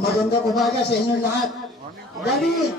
Magandang umaga sa inyong lahat. Galing!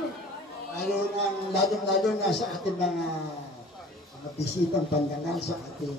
Lalo na sa ating mga bisitang pandangal sa ating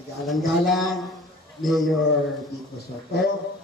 kagalang-galang, Mayor Vico Soto,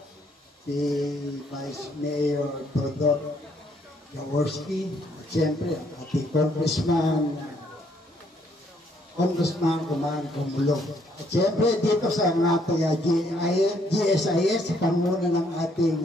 si Vice Mayor Dodot Jaworski, at siyempre ang ating Congressman Kuman Kumulong. At siyempre dito sa ating GSIS, sa panguna ng ating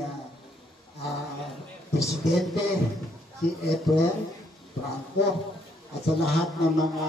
Presidente, si Efren Franco, at sa lahat ng mga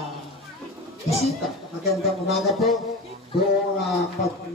bisita. Magandang umaga po. Kung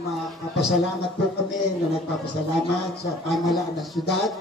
magpapasalamat po kami na nagpapasalamat sa pamahalaan ng syudad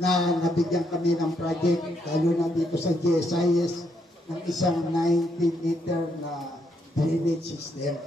na nabigyan kami ng project, lalo na dito sa GSIS, ng isang 19-meter na drainage system.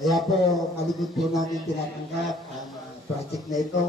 Kaya po, maligid po namin tinatanggap ang project na ito.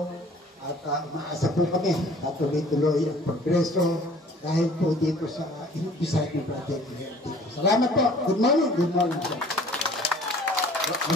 At umaasa po kami na tuloy-tuloy ang progreso dahil po dito sa inupisahing project dito. Salamat po. Good morning. Good morning, sir.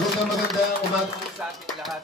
Magandang umaga sa ating lahat.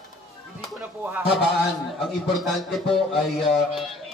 Hindi ko na po hahabaan. Ang importante po ay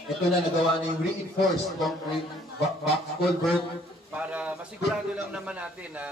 ito na nagawa na yung reinforced concrete box culvert para masigurado lang naman natin na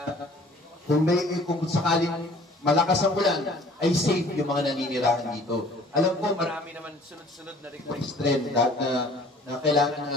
kung sakaling malakas ang ulan, ay safe yung mga naninirahan dito. Alam ko, marami naman sunod-sunod na request rin na kailangan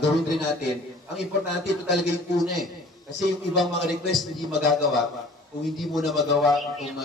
gawin rin natin. Ang importante, ito talaga yung una eh. Kasi yung ibang mga request hindi magagawa kung hindi mo na magawa itong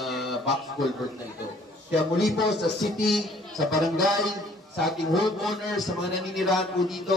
box culvert na ito. Kaya muli po sa city, sa barangay, sa ating homeowners, sa mga naninirahan po dito,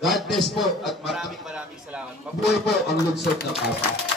God bless po at maraming salamat. Mabuhay po ang lungsod ng Pasig.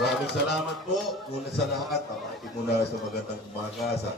Maraming salamat po. Muna sa lahat, ating muna sa magandang umaga sa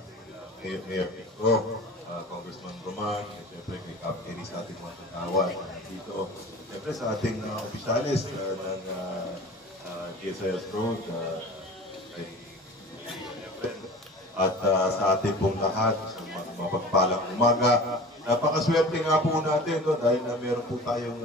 Mayor Vico, Congressman Roman, at siyempre kay Cap Eri sa ating mga tatawa dito. Siyempre sa ating opisyalis ng GSIS Road, at sa ating pong lahat, sa mapagpalang umaga. Napakaswerte nga po natin dahil na meron po tayong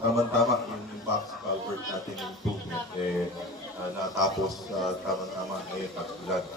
tama-tama yung box culvert natin yung improvement. Natapos tama-tama ngayon pagsulat.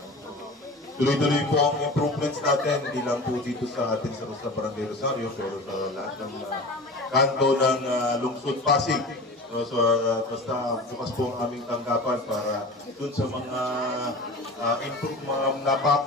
Tuloy-tuloy po ang improvements natin, hindi lang po dito sa ating sa Barangay Rosario, pero sa lahat ng kanto ng lungsod Pasig. So, basta bukas po ang aming tanggapan para dun sa mga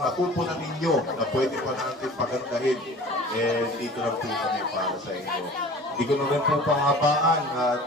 napupunan ninyo na pwede pa natin pagandahin, dito lang po kami para sa inyo. Hindi ko na rin po panghabaan at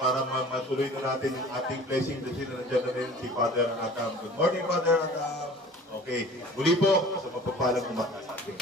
para matuloy na natin yung ating blessing na nandiyan na rin si Father Adam. Good morning, Father Adam. Okay, muli po sa mapapalang umaga sa ating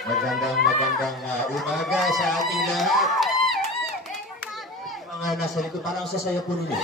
Magandang umaga sa ating lahat. Mga nasa likod, parang sasaya po nila.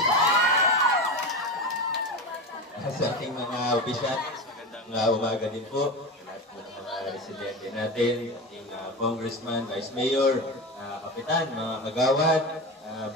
Sa ating mga opisyalis, magandang umaga din po. Lahat po ng mga residente natin, ating congressman, vice mayor, kapitan, mga kagawad.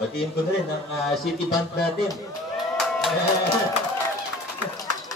Batiin ko na rin ang city band natin.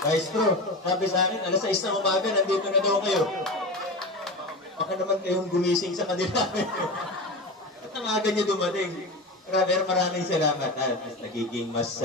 Maestro, sabi sa akin, alas 6 ng umaga, nandito na daw kayo. Baka naman kayong gumising sa kanila. At ang aga niyo dumating. Pero maraming salamat at nagiging mas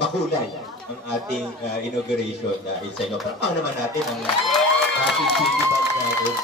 makulay ang ating inauguration dahil sa inyo. Parang naman natin ang ating city band natin.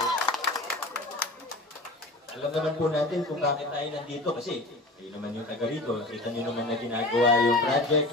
Alam naman po natin kung bakit tayo nandito kasi kayo naman yung taga rito. Kita nyo naman na ginagawa yung project.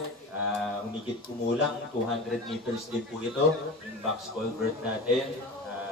Humigit kumulang 200 meters din po ito. Yung box culvert natin.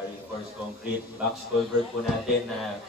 Reinforced concrete box culvert po natin na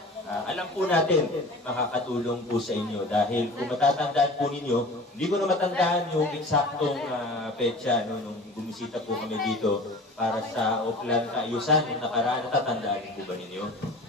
alam po natin makakatulong po sa inyo dahil kung matatandaan po ninyo, hindi ko na matandaan yung eksaktong petsa nung bumisita po kami dito para sa Oplan Kaayusan yung nakaraan. Natatandaan po ba ninyo?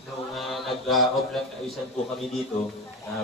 Nung nag-Oplan Kaayusan po kami dito,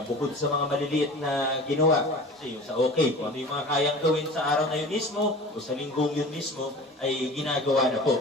bukod sa mga maliliit na ginawa, kasi yung sa okay, kung ano yung mga kayang gawin sa araw na yun mismo o sa linggong yun mismo, ay ginagawa na po.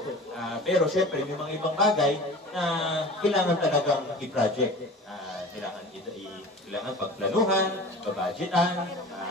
Pero syempre, may mga ibang bagay na kailangan talagang i-project. kailangan pagplanuhan, babudgetan,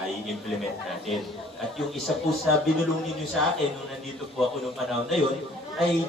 i-implement natin. At yung isa po sa binulong ninyo sa akin nung nandito po ako nung panahon na yun, ay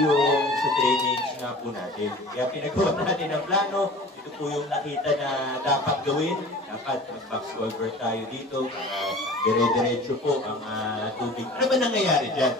yung sa drainage nga po natin. Kaya pinagawa natin ang plano, ito po yung nakita na dapat gawin. Dapat mag-box culvert tayo dito, dire-diretso po ang tubig. Ano ba nangyayari dyan?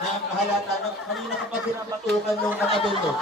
Nakahalata na, kanina ka pa pinapatukan yung nakabel mo.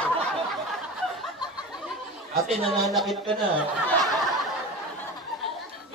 Ate, nananakit ka na.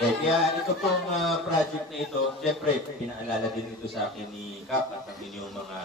Kaya ito pong project na ito, siyempre, pinaalala din ito sa akin ni Kap at ang inyong mga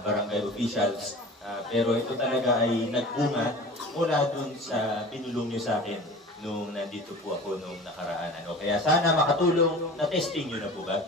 barangay officials. Pero ito talaga ay nagbunga mula dun sa pinulong nyo sa akin nung nandito po ako nung nakaraan. Kaya sana makatulong na testing nyo na po ba?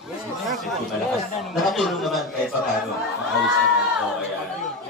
Ito malakas. Nakatulong naman kahit pa paano. Maayos naman ito.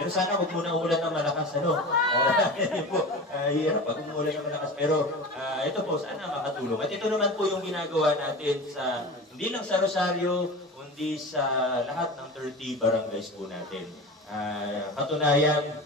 Pero sana huwag muna umulan ng malakas. Yan po. Hirap pag umulan ng malakas. Pero ito po, sana makatulong. At ito naman po yung ginagawa natin sa, hindi lang sa Rosario, kundi sa lahat ng 30 barangays po natin. Katunayan,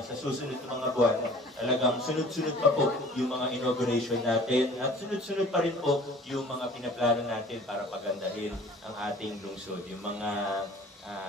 sa susunod na mga buwan, talagang sunod-sunod pa po yung mga inauguration natin at sunod-sunod pa rin po yung mga pinaplano natin para pagandahin ang ating lungsod. Yung mga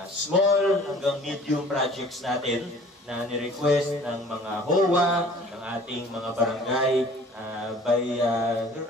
small hanggang medium projects natin na ni-request ng mga HOA, ng ating mga barangay, by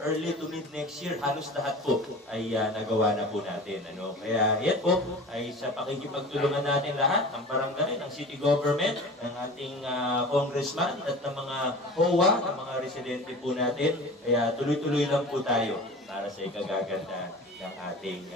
early to mid next year, halos lahat po ay nagawa na po natin. Kaya yan po ay sa pakikipagtulungan natin lahat, ng barangay, ng city government, ng ating congressman at ng mga HOA, ng mga residente po natin. Kaya tuloy-tuloy lang po tayo para sa ikagaganda ng ating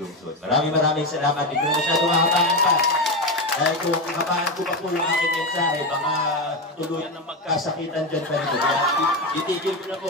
lungsod. Maraming salamat. Hindi ko na masyado makapangan pa. Dahil kung kapaan ko pa po yung aking mensahe, baka tuluyan ng magkasakitan dyan pa nito. Kaya itigil ko na po.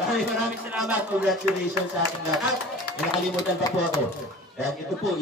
Maraming salamat. Congratulations sa ating lahat. May nakalimutan pa po ako. Dahil ito po,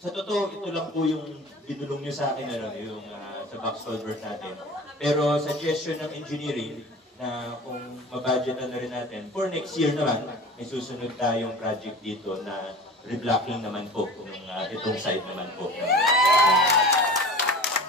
sa totoo, ito lang po yung binulong nyo sa akin, yung sa box culvert natin. Pero suggestion ng engineering, na kung mabudgetan na rin natin, for next year naman, may susunod tayong project dito na reblocking naman po, kung itong side naman po.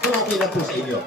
Okay lang po sa inyo.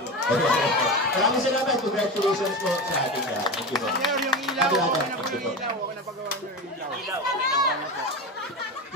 Maraming salamat. Congratulations po sa ating lahat. Thank you po. Yung ilaw, ako na pagawa ng ilaw.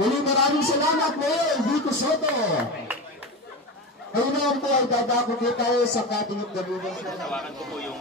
Muli maraming salamat, Mayor Vico Soto. Ngayon po ay dadako po tayo sa Cabinet Galugas. Tawakan ko po yung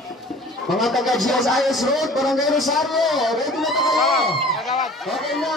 Mga taga-GSIS Road, Barangay Rosario, ready na ba kayo? Okay na.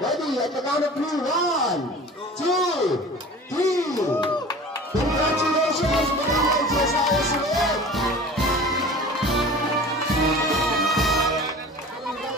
Ready, at the count of 3, 1, 2, 3. Congratulations, Barangay GSIS Road!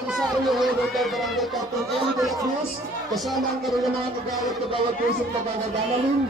Rosario Road, Barangay Captain M. De La Cruz, kasama ang kanilang mga kagawad pusong pagdadalin,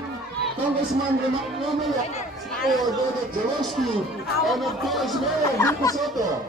Congressman Romeo, David Jaworski, and of course, Mayor Vico Soto.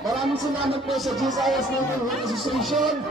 Maraming salamat po sa GSIS Neighborhood Association,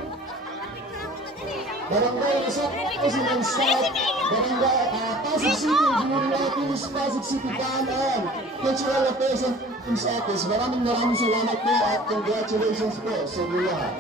Barangay Rosario Staff, Barangay Pasig City Engineering Office, Pasig City Ban, and Cultural Affairs and Office. Maraming salamat po at congratulations po sa inyo lahat.